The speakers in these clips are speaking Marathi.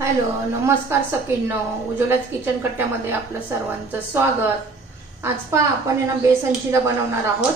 हॅलो, नमस्कार सखींनो. उज्ज्वलाच किचन कट्ट्यामध्ये आपलं सर्वांचं स्वागत. आज आपण बेसन चिला बनवणार आहोत.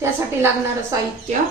त्यासाठी लागणारं साहित्य: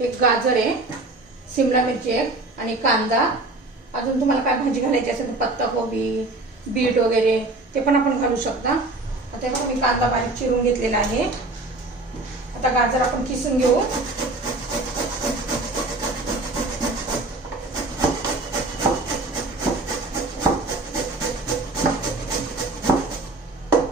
एक गाजर आहे, शिमला मिरची एक आणि कांदा. अजून तुम्हाला काय भाजी घालायची असेल तर पत्ताकोबी, बीट वगैरे ते पण आपण घालू शकता. आता मी कांदा बारीक चिरून घेतलेला आहे. आता गाजर आपण किसून घेऊ.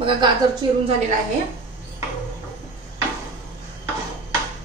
बघा, गाजर चिरून झालेला आहे.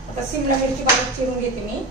आता शिमला मिरची बारीक चिरून घेते मी.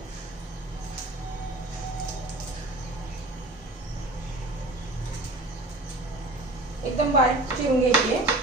एकदम बारीक चिरून घ्यायची आहे.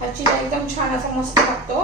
हा चिला एकदम छान असा मस्त लागतो.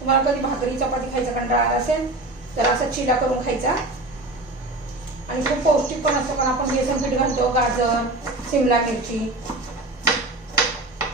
तुम्हाला कधी भाकरी चपाती खायचा कंटाळा आला असेल तर असा चिला करून खायचा. आणि खूप पौष्टिक पण असतो, कारण आपण बेसन पीठ घालतो, गाजर, शिमला मिरची,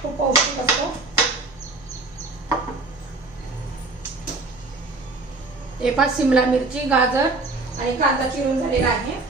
खूप पौष्टिक असतो. हे पाच शिमला मिरची, गाजर आणि कांदा चिरून झालेला आहे.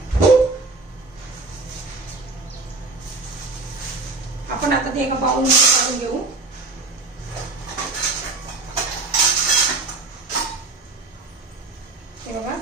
आपण आता ते एका बाउलमध्ये काढून घेऊ. हे बघा,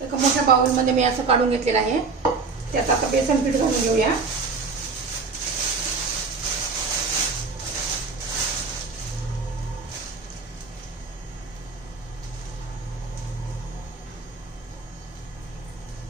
एका मोठ्या बाउल मध्ये मी असं काढून घेतलेलं आहे. त्यात आता बेसन पीठ घालून घेऊया.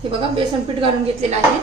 हे बघा, बेसन पीठ घालून घेतलेलं आहे.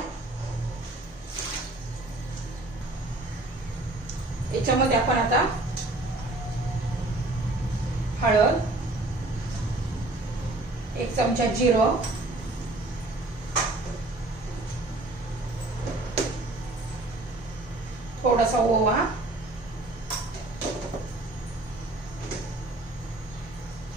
याच्यामध्ये आपण आता हळद, एक चमचा जिरं, थोडासा ओवा,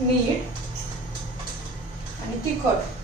मीठ आणि तिखट.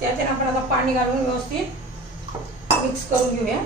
त्यात आपण आता पाणी घालून व्यवस्थित मिक्स करून घेऊया.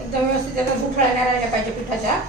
एकदम व्यवस्थित त्याचा गुठळ्या नाही राहिल्या पाहिजे पिठाच्या.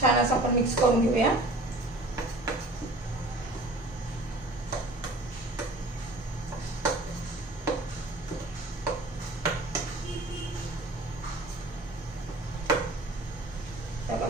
छान असं आपण मिक्स करून घेऊया.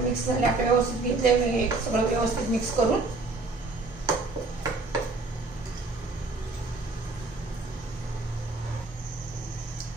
मिक्स झाले आपले, व्यवस्थित घेतले मी सगळं व्यवस्थित मिक्स करून.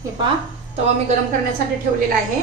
हे पहा, तवा मी गरम करण्यासाठी ठेवलेला आहे.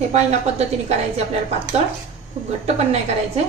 हे पहा, या पद्धतीने करायचे आपल्याला. पातळ, खूप घट्ट पण नाही करायचे.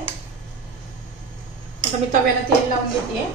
आता मी तव्याला तेल लावून घेते.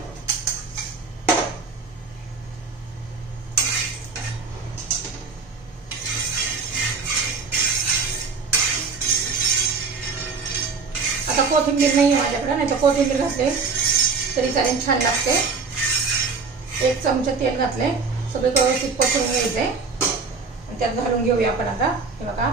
आता कोथिंबीर नाही आहे माझ्याकडे, नाही तर कोथिंबीर घातले तरी चालेल, छान लागते. एक चमचा तेल घातले, सगळे व्यवस्थित पसरून घ्यायचे. त्यात घालून घेऊया आपण आता. हे बघा,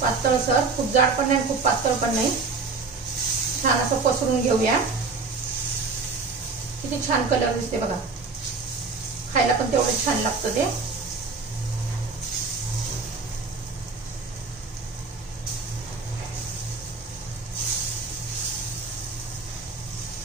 पातळ सर, खूप जाड पण नाही, खूप पातळ पण नाही. छान असं पसरून घेऊया. किती छान कलर दिसते बघा. खायला पण तेवढं छान लागतं ते.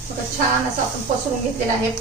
बघा, छान असं आपण पसरून घेतलेलं आहे.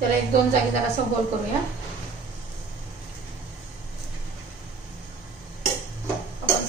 त्याला एक दोन जागी जरा असं होल करूया.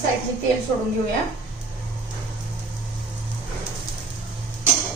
साईडने तेल सोडून घेऊया.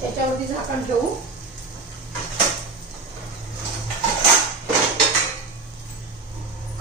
त्याच्यावरती झाकण ठेवू.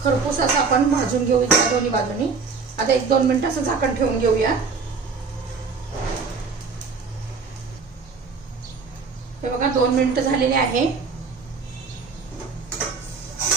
खरपूस असं आपण भाजून घेऊया दोन्ही बाजूनी. आता 1-2 मिनिट असं झाकण ठेवून घेऊया. हे बघा 2 मिनिट झालेले आहे.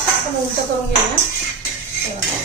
आपण उलट करून घेऊया. हे बघा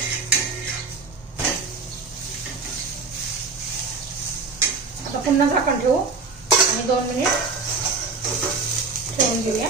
आता पुन्हा झाकण ठेवू आणि 2 मिनिट ठेवून घेऊया.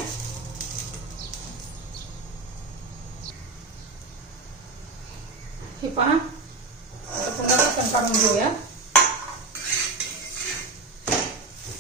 हे पहा आता पुन्हा झाकण काढून घेऊया.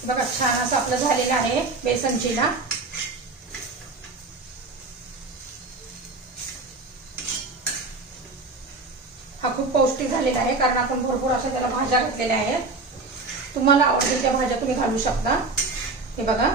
बघा छान असं आपलं झालेलं आहे बेसन चिला. हा खूप पौष्टिक झालेला आहे कारण आपण भरपूर असं त्याला भाज्या घातलेल्या आहेत. तुम्हाला आवडतील त्या भाज्या तुम्ही घालू शकता. हे बघा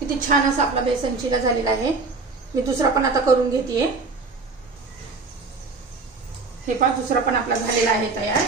किती छान असा आपला बेसन चिला झालेला आहे. मी दुसरा पण आता करून घेतेय. हे पहा दुसरा पण आपला झालेला आहे तयार.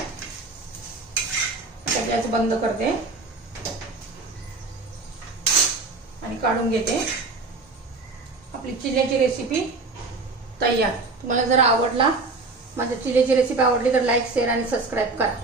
आता गॅस बंद करते आणि काढून घेते. आपली चिल्याची रेसिपी तयार. तुम्हाला जर आवडला माझ्या चिल्याची रेसिपी आवडली तर लाईक शेअर आणि सबस्क्राईब करा.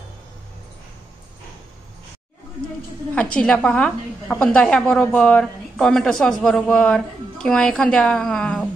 हा चिला पहा आपण दह्याबरोबर, टोमॅटो सॉस बरोबर किंवा एखाद्या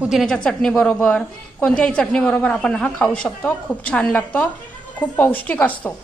पुदिन्याच्या चटणी बरोबर, कोणत्याही चटणी बरोबर आपण हा खाऊ शकतो. खूप छान लागतो, खूप पौष्टिक असतो.